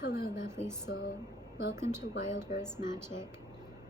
Hello, lovely soul. Welcome to Wild Rose Magic,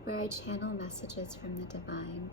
where I channel messages from the divine,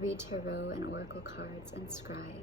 read tarot and oracle cards, and scry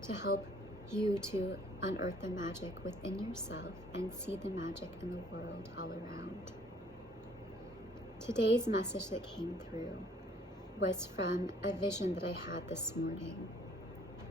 to help you to unearth the magic within yourself and see the magic in the world all around. Today's message that came through was from a vision that I had this morning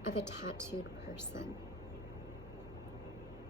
of a tattooed person.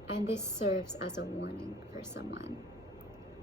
And this serves as a warning for someone.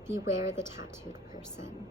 Beware the tattooed person.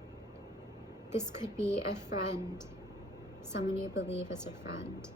This could be a friend, someone you believe is a friend,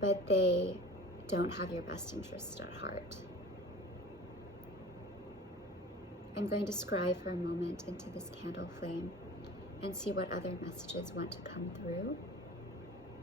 but they don't have your best interest at heart. I'm going to scry for a moment into this candle flame and see what other messages want to come through.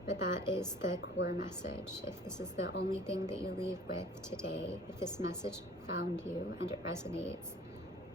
But that is the core message. If this is the only thing that you leave with today, if this message found you and it resonates,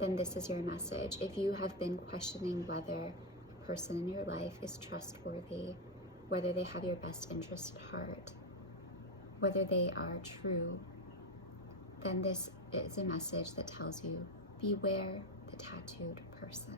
then this is your message. If you have been questioning whether a person in your life is trustworthy, whether they have your best interest at heart, whether they are true, then this is a message that tells you, beware the tattooed person.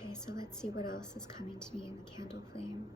Okay, so let's see what else is coming to me in the candle flame.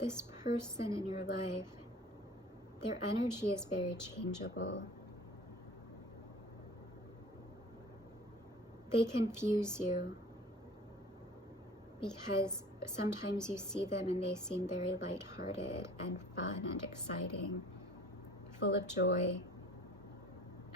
This person in your life, their energy is very changeable. They confuse you because sometimes you see them and they seem very lighthearted and fun and exciting, full of joy.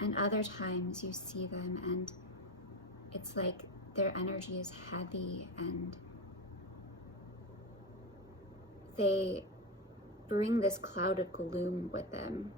And other times you see them and it's like their energy is heavy and they bring this cloud of gloom with them.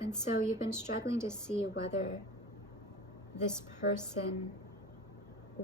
And so you've been struggling to see whether this person,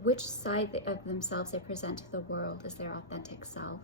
which side of themselves they present to the world is their authentic self.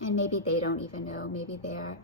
And maybe they don't even know. Maybe they're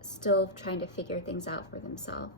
still trying to figure things out for themselves.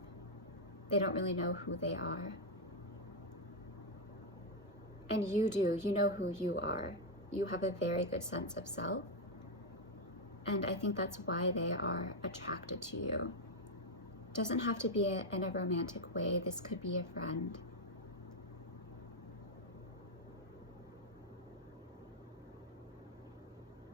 They don't really know who they are. And you do. You know who you are. You have a very good sense of self. And I think that's why they are attracted to you. It doesn't have to be in a romantic way. This could be a friend.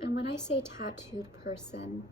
And when I say tattooed person,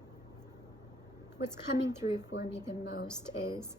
what's coming through for me the most is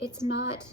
it's not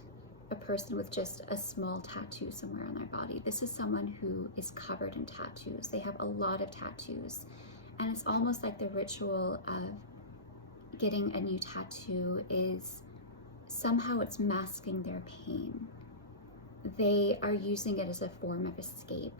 a person with just a small tattoo somewhere on their body. This is someone who is covered in tattoos. They have a lot of tattoos. And it's almost like the ritual of getting a new tattoo is somehow it's masking their pain. They are using it as a form of escape.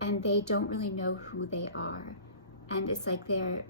And they don't really know who they are. And it's like and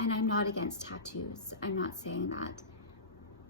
I'm not against tattoos. I'm not saying that.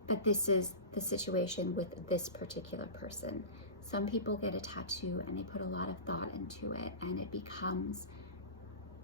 But this is the situation with this particular person. Some people get a tattoo and they put a lot of thought into it and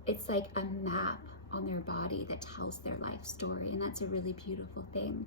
it's like a map on their body that tells their life story, and that's a really beautiful thing.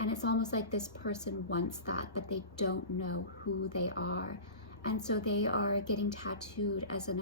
And it's almost like this person wants that, but they don't know who they are. And so they are getting tattooed as a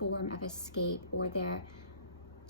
form of escape, or they're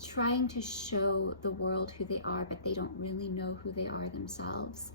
trying to show the world who they are, but they don't really know who they are themselves.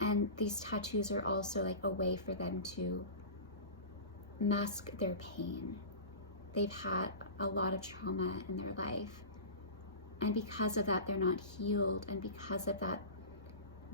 And these tattoos are also like a way for them to mask their pain. They've had a lot of trauma in their life. And because of that, they're not healed. And because of that,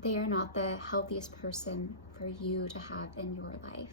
they are not the healthiest person for you to have in your life.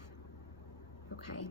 Okay.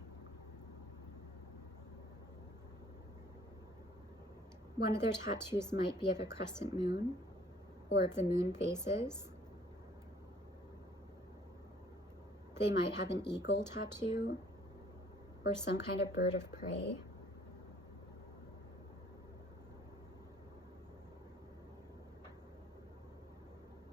One of their tattoos might be of a crescent moon or of the moon phases. They might have an eagle tattoo or some kind of bird of prey.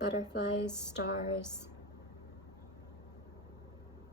butterflies, stars.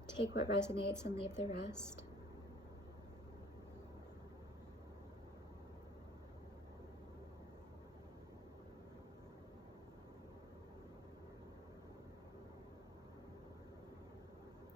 Take what resonates and leave the rest.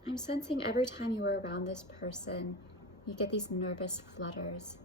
I'm sensing every time you are around this person, you get these nervous flutters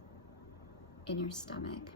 in your stomach.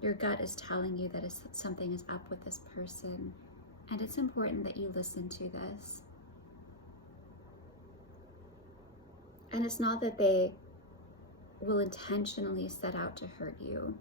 Your gut is telling you that something is up with this person, and it's important that you listen to this. And it's not that they will intentionally set out to hurt you,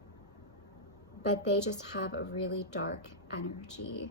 but they just have a really dark energy.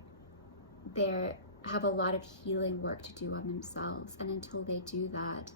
They have a lot of healing work to do on themselves, and until they do that,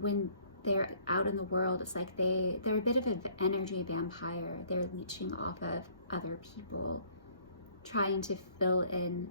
when they're out in the world, it's like they're a bit of an energy vampire. They're leeching off of other people, trying to fill in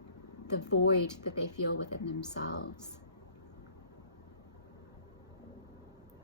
the void that they feel within themselves.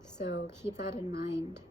So keep that in mind.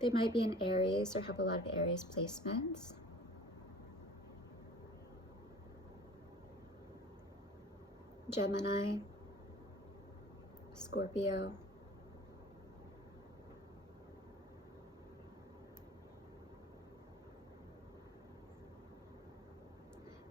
They might be in Aries or have a lot of Aries placements. Gemini, Scorpio.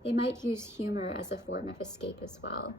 They might use humor as a form of escape as well.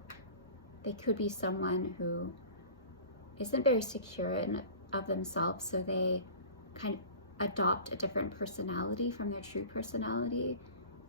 They could be someone who isn't very secure of themselves, so they kind of adopt a different personality from their true personality,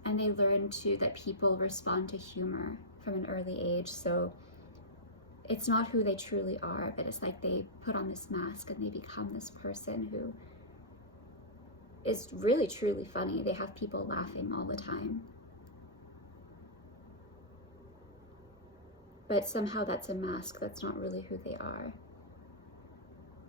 and they learn that people respond to humor from an early age. So it's not who they truly are, but it's like they put on this mask and they become this person who is really truly funny. They have people laughing all the time. But somehow that's a mask. That's not really who they are.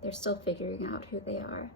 They're still figuring out who they are.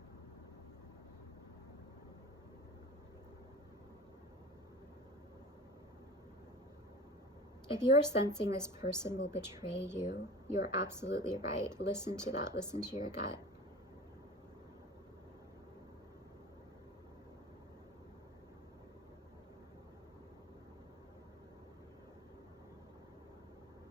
If you are sensing this person will betray you, you're absolutely right. Listen to that. Listen to your gut.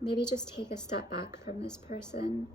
Maybe just take a step back from this person.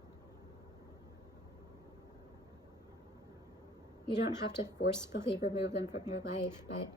You don't have to forcefully remove them from your life, but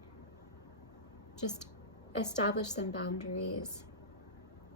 just establish some boundaries.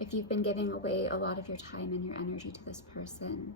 If you've been giving away a lot of your time and your energy to this person,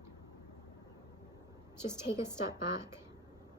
just take a step back,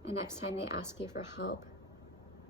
and next time they ask you for help,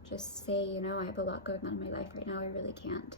just say, you know, I have a lot going on in my life right now, I really can't.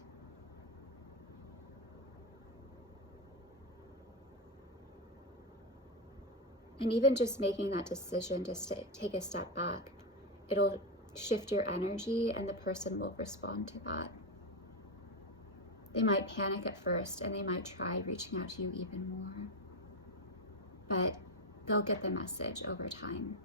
And even just making that decision to take a step back, it'll shift your energy and the person will respond to that. They might panic at first and they might try reaching out to you even more, but they'll get the message over time.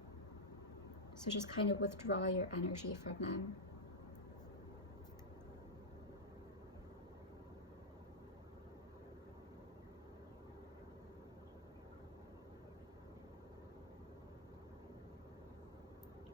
So just kind of withdraw your energy from them.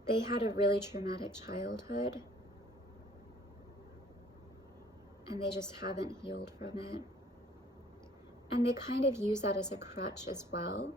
They had a really traumatic childhood, and they just haven't healed from it. And they kind of use that as a crutch as well.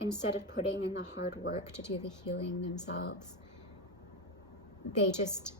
Instead of putting in the hard work to do the healing themselves, they just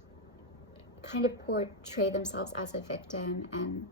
kind of portray themselves as a victim and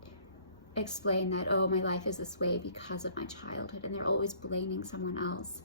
explain that, oh, my life is this way because of my childhood, and they're always blaming someone else.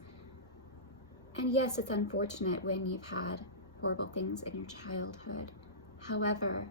And yes, it's unfortunate when you've had horrible things in your childhood. However,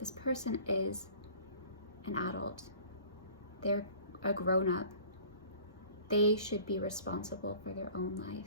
this person is an adult. They're a grown-up. They should be responsible for their own life.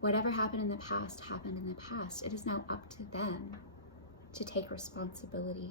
Whatever happened in the past happened in the past. It is now up to them to take responsibility.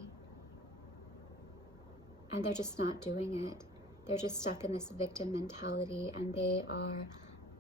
And they're just not doing it. They're just stuck in this victim mentality, and they are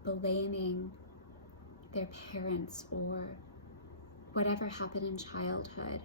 blaming their parents or whatever happened in childhood.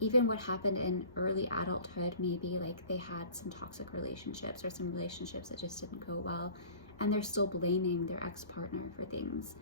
even what happened in early adulthood, maybe like they had some toxic relationships or some relationships that just didn't go well, and they're still blaming their ex-partner for things.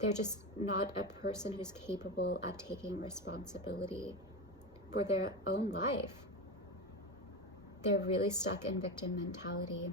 They're just not a person who's capable of taking responsibility for their own life. They're really stuck in victim mentality.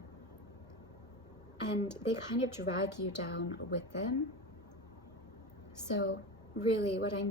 And they kind of drag you down with them. So really what I'm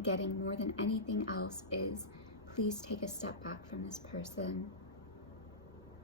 getting more than anything else is, please take a step back from this person.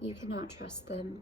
You cannot trust them.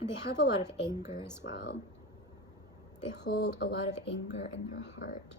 And they have a lot of anger as well. They hold a lot of anger in their heart.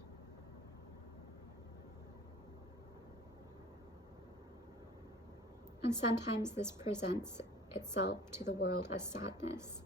And sometimes this presents itself to the world as sadness.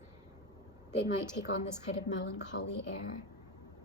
They might take on this kind of melancholy air.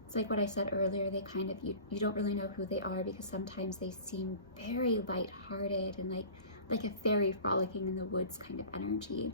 It's like what I said earlier, they kind of, you don't really know who they are, because sometimes they seem very lighthearted and like a fairy frolicking in the woods kind of energy.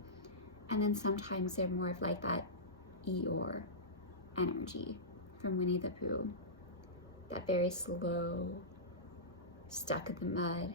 And then sometimes they're more of like that Eeyore energy from Winnie the Pooh. That very slow, stuck in the mud,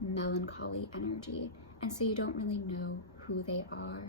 melancholy energy. And so you don't really know who they are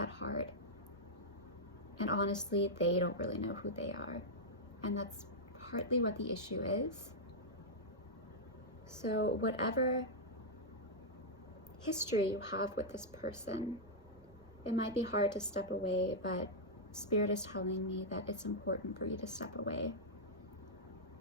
at heart. And honestly, they don't really know who they are. And that's partly what the issue is. So whatever history you have with this person, it might be hard to step away, but Spirit is telling me that it's important for you to step away,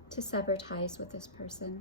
to sever ties with this person.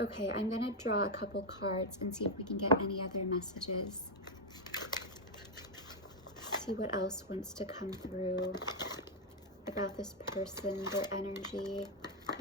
Okay, I'm gonna draw a couple cards and see if we can get any other messages. See what else wants to come through about this person, their energy,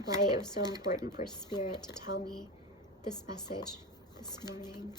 why it was so important for Spirit to tell me this message this morning.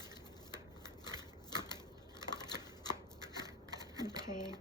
Okay.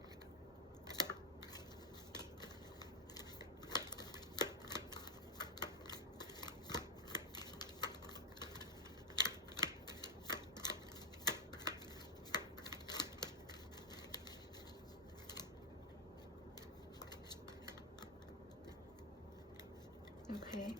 Okay.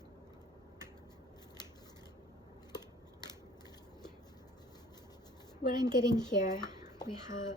What I'm getting here, we have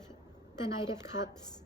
the Knight of Cups.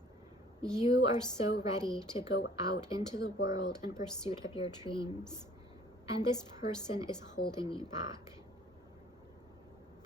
You are so ready to go out into the world in pursuit of your dreams, and this person is holding you back.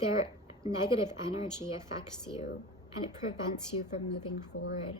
Their negative energy affects you, and it prevents you from moving forward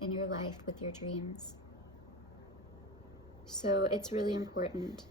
in your life with your dreams. So it's really important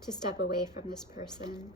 to step away from this person.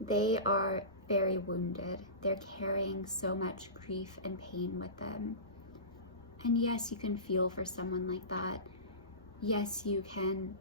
They are very wounded. They're carrying so much grief and pain with them. And yes, you can feel for someone like that. Yes, you can.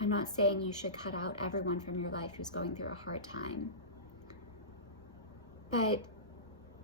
I'm not saying you should cut out everyone from your life who's going through a hard time. But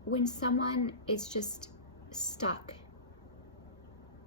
when someone is just stuck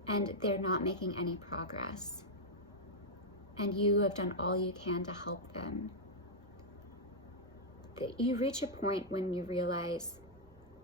and they're not making any progress, and you have done all you can to help them, you reach a point when you realize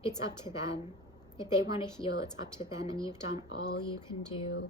it's up to them. If they want to heal, it's up to them, and you've done all you can do,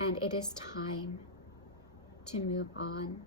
and it is time to move on.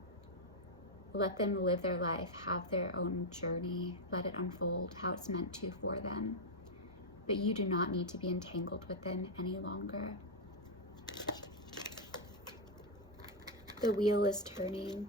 Let them live their life, have their own journey, let it unfold how it's meant to for them. But you do not need to be entangled with them any longer. The wheel is turning,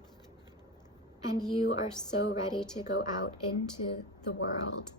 and you are so ready to go out into the world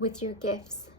with your gifts.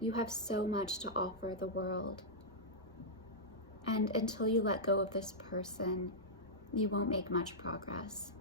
You have so much to offer the world. And until you let go of this person, you won't make much progress.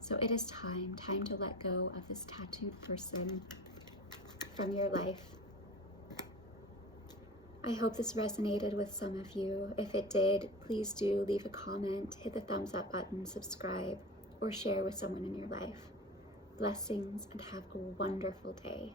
So it is time to let go of this tattooed person from your life. I hope this resonated with some of you. If it did, please do leave a comment, hit the thumbs up button, subscribe, or share with someone in your life. Blessings, and have a wonderful day.